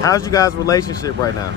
How's you guys' relationship right now?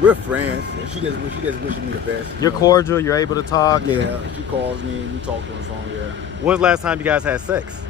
We're friends. She just wishing me the best. You're cordial. You're able to talk. Yeah. She calls me and we talk on the phone. Yeah. When's the last time you guys had sex?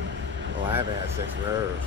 Oh, I haven't had sex with her.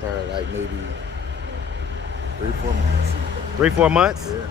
Probably like maybe 3-4 months. 3-4 months? Yeah.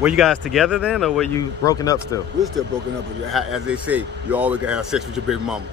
Were you guys together then, or were you broken up still? We're still broken up, but as they say, you always gotta have sex with your baby mama.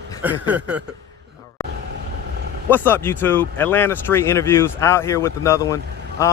What's up, YouTube? Atlanta Street Interviews out here with another one.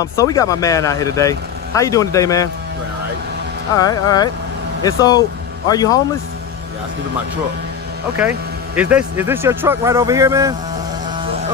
So we got my man out here today. How you doing today, man? All right. All right. And so, are you homeless? Yeah, I sleep in my truck. Okay. Is this your truck right over here, man?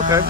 Okay.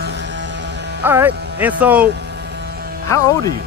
All right. And so, how old are you?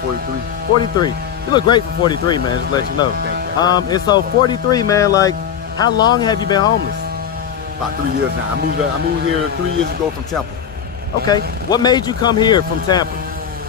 43. 43. You look great for 43, man. Just to let you know. Thank you. And so 43, man. Like, how long have you been homeless? About 3 years now. I moved here 3 years ago from Tampa. Okay. What made you come here from Tampa?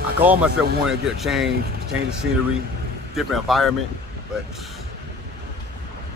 I called myself wanting to get a change of scenery, different environment, but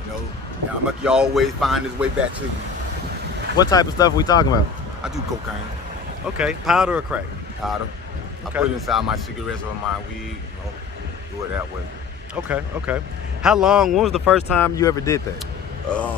you know, I'm lucky you always find his way back to you. What type of stuff are we talking about? I do cocaine. Okay. Powder or crack? Powder. Okay. I put it inside my cigarettes or my weed, you know, do it that way. Okay. How long, when was the first time you ever did that?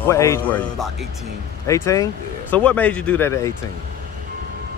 What age were you? About 18. 18? Yeah. So what made you do that at 18?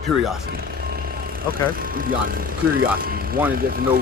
Curiosity. Okay. To be honest, curiosity. Wanted just to know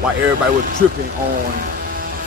why everybody was tripping on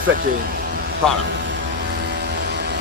such a product.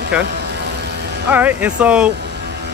Okay. All right. And so,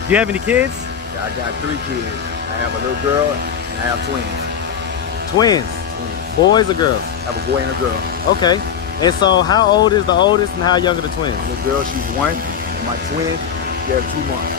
you have any kids? Yeah, I got 3 kids. I have a little girl and I have twins. Twins. Boys or girls? I have a boy and a girl. Okay. And so, how old is the oldest and how young are the twins? The girl, she's 1, and my twin, they're 2 months.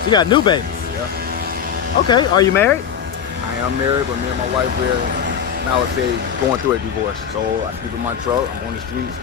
So you got new babies? Yeah. Okay. Are you married? I am married, but me and my wife, we're, I would say, going through a divorce. So I sleep in my truck, I'm on the streets.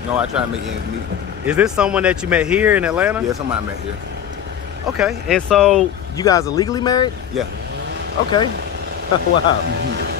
You know, I try to make ends meet. Is this someone that you met here in Atlanta? Yeah, somebody I met here. Okay. And so, you guys are legally married? Yeah. Okay. Wow.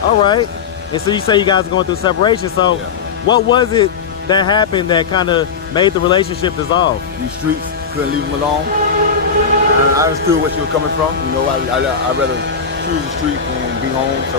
All right. And so you say you guys are going through separation. So Yeah. what was it that happened that kind of made the relationship dissolve? These streets, couldn't leave them alone. I understood where she was coming from. You know, I'd rather choose the street and be home. So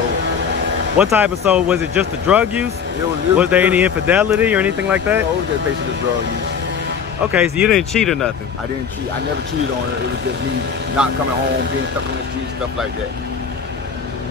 What type of, so was it just the drug use? Was there any infidelity or anything like that? No, it was just basically drug use. Okay, so you didn't cheat or nothing? I didn't cheat. I never cheated on her. It was just me not coming home, being stuck on the street, stuff like that.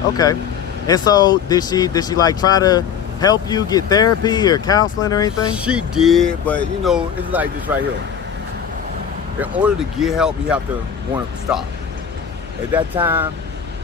Okay. And so did she like try to help you get therapy or counseling or anything? She did, but you know, it's like this right here. In order to get help, you have to want to stop. At that time,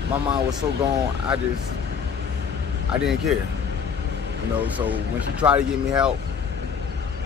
my mind was so gone, I didn't care. You know, so when she tried to get me help,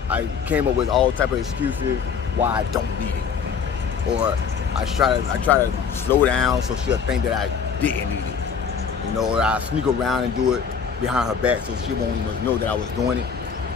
I came up with all type of excuses why I don't need it. Or I try to slow down so she'll think that I didn't need it. You know, or I sneak around and do it behind her back so she won't even know that I was doing it.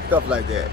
Stuff like that.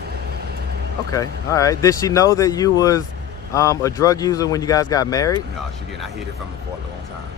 Okay, all right. Did she know that you was a drug user when you guys got married? No, she didn't. I hid it from her for a long time.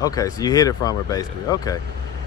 Okay, so you hid it from her basically. Okay.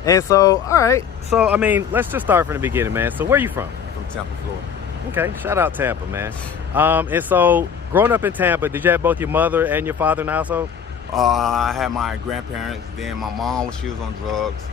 And so, all right. So, I mean, let's just start from the beginning, man. So where you from? From Tampa, Florida. Okay, shout out Tampa, man. And so, growing up in Tampa, did you have both your mother and your father in the household? I had my grandparents, then my mom, she was on drugs.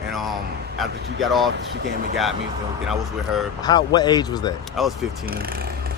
And after she got off, she came and got me, so then I was with her. What age was that? I was 15.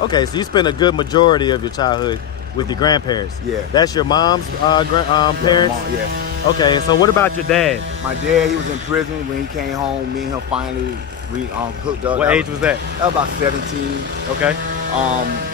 Okay, so you spent a good majority of your childhood with your grandparents. Yeah. That's your mom's parents? Yes. Okay, and so what about your dad? My dad, he was in prison. When he came home, me and him finally hooked up. What age was that? That was about 17. Okay.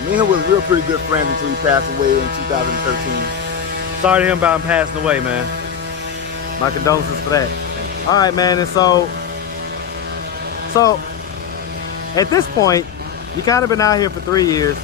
Me and him was real pretty good friends until he passed away in 2013. Sorry to hear about him passing away, man. My condolences for that. All right, man, and so at this point, you kind of been out here for 3 years.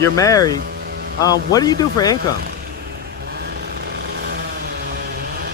You're married. What do you do for income?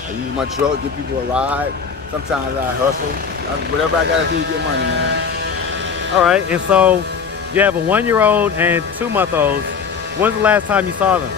I use my truck, give people a ride. Sometimes I hustle. Whatever I gotta do to get money, man. All right, and so you have a 1-year-old and 2-month-olds. When's the last time you saw them?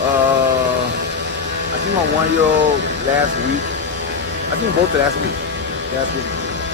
I seen my 1-year-old last week. I seen both last week.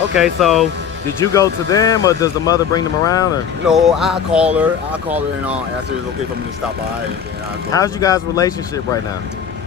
Okay, so did you go to them or does the mother bring them around? Or? No, I call her and ask her if it's okay for me to stop by. And then How's you guys' relationship right now?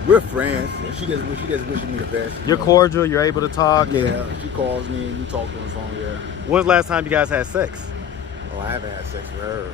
We're friends. She just wishing me the best. You're cordial. You're able to talk. Yeah, she calls me and we talk on the phone. Yeah. When's the last time you guys had sex? Oh, I haven't had sex with her.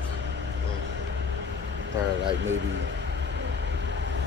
Probably like maybe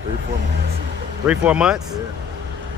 3-4 months. 3-4 months? Yeah.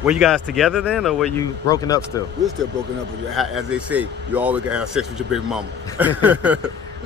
Were you guys together then, or were you broken up still? We're still broken up, but as they say, you always gotta have sex with your baby mama.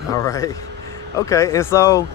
All right. Okay, and so,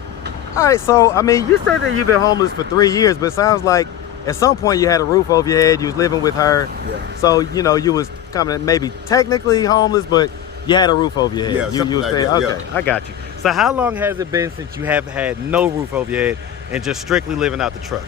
all right, so, I mean, you said that you've been homeless for 3 years, but it sounds like at some point you had a roof over your head, you was living with her. Yeah. So, you know, you was coming maybe technically homeless, but you had a roof over your head. Yeah, you was like saying, that, okay, yeah. I got you. So how long has it been since you have had no roof over your head and just strictly living out the truck?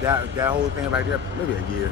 That whole thing right there, maybe a year.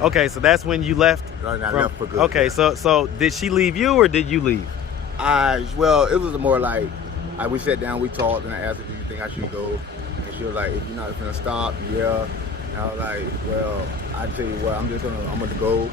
Okay, so that's when you left? I left for good. Okay, yeah. so did she leave you or did you leave? Well, it was more like, we sat down, we talked, and I asked her, do you think I should go? And she was like, if you're not gonna stop, yeah. And I was like, well, I tell you what, I'm gonna go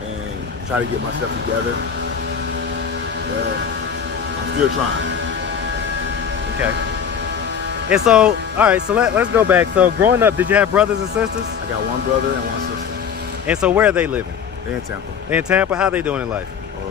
and try to get myself together. Well, I'm still trying. Okay. And so, all right, so let's go back. So growing up, did you have brothers and sisters? I got one brother and one sister. And so where are they living? They're in Tampa. In Tampa, how they doing in life? Oh,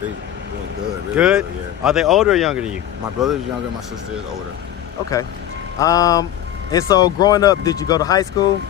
they doing good. Really Good? Yeah. Are they older or younger than you? My brother is younger, my sister is older. Okay. And so growing up, did you go to high school?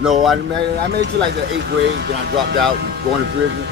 No, I made it to like the 8th grade, then I dropped out, going to prison,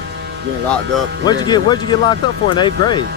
getting locked up. What'd you get locked up for in 8th grade?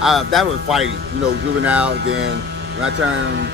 That was fighting, juvenile. Then when I turned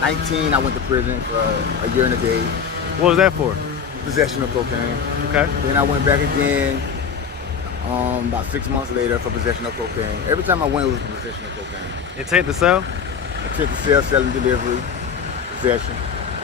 19, I went to prison for a year and a day. What was that for? Possession of cocaine. Okay. Then I went back again about 6 months later for possession of cocaine. Every time I went, it was possession of cocaine. Intent to sell? Intent to sell, selling, delivery, possession.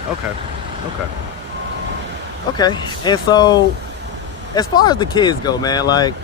Okay. And so, as far as the kids go, man, like,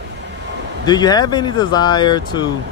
do you have any desire to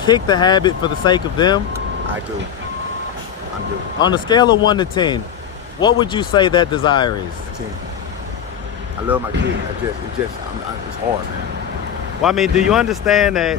kick the habit for the sake of them? I do. On a scale of 1 to 10, what would you say that desire is? 10. I love my kids. It's hard, man. Well, I mean, do you understand that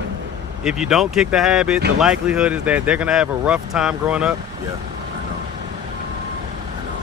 if you don't kick the habit, the likelihood is that they're gonna have a rough time growing up? Yeah, I know.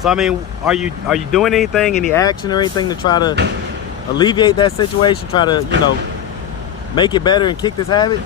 So, I mean, are you doing anything, any action or anything to try to alleviate that situation, try to, make it better and kick this habit?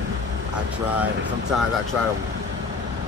I try. Sometimes I try to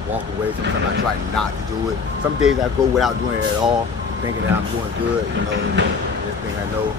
walk away. Sometimes I try not to do it. Some days I go without doing it at all, thinking that I'm doing good, this thing I know.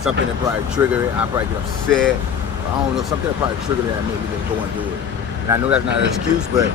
Something that probably trigger it, I probably get upset. I don't know, something that probably trigger it and make me just go and do it. And I know that's not an excuse, but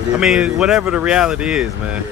it is. I mean, whatever the reality is, man. Yeah.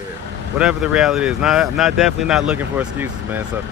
Whatever the reality is. I'm definitely not looking for excuses, man. So,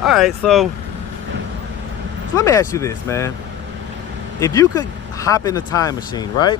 all right, so let me ask you this, man. If you could hop in a time machine, right?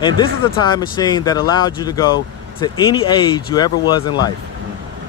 And this is a time machine that allowed you to go to any age you ever was in life.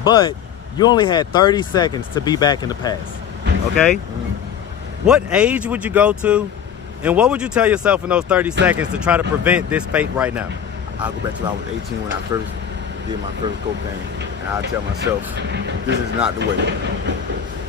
But you only had 30 seconds to be back in the past, okay? What age would you go to? And what would you tell yourself in those 30 seconds to try to prevent this fate right now? I'll go back to when I was 18 when I first did my first cocaine. And I'll tell myself, this is not the way.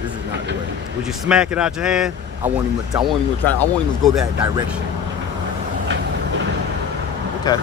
This is not the way. Would you smack it out your hand? I won't even go that direction. Okay.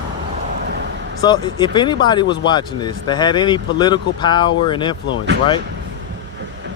So if anybody was watching this that had any political power and influence, right?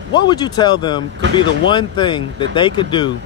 What would you tell them could be the one thing that they could do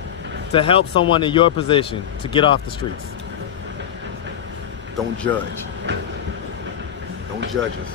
to help someone in your position to get off the streets? Don't judge. Don't judge us.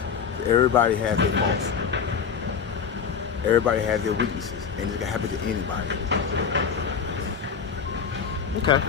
Everybody has their faults. Everybody has their weaknesses, and it can happen to anybody. Okay.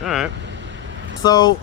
All right. So,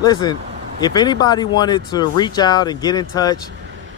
listen, if anybody wanted to reach out and get in touch,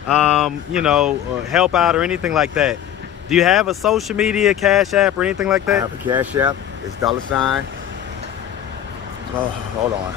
help out or anything like that, do you have a social media, Cash App or anything like that? I have a Cash App. It's $. Oh, hold on.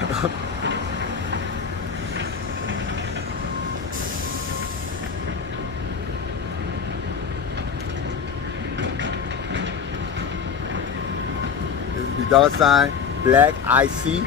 This is the $ Black IC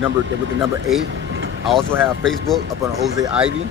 with the number 8. I also have Facebook up on Jose Ivy. You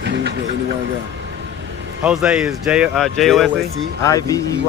can use me any one of them. Jose is Jose Ivey.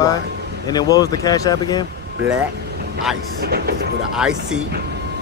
And then what was the Cash App again? Black Ice. It's with an IC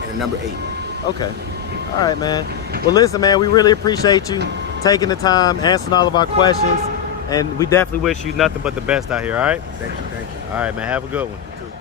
and a number 8. Okay. All right, man. Well, listen, man, we really appreciate you taking the time, answering all of our questions, and we definitely wish you nothing but the best out here, all right? Thank you. All right, man, have a good one. You too.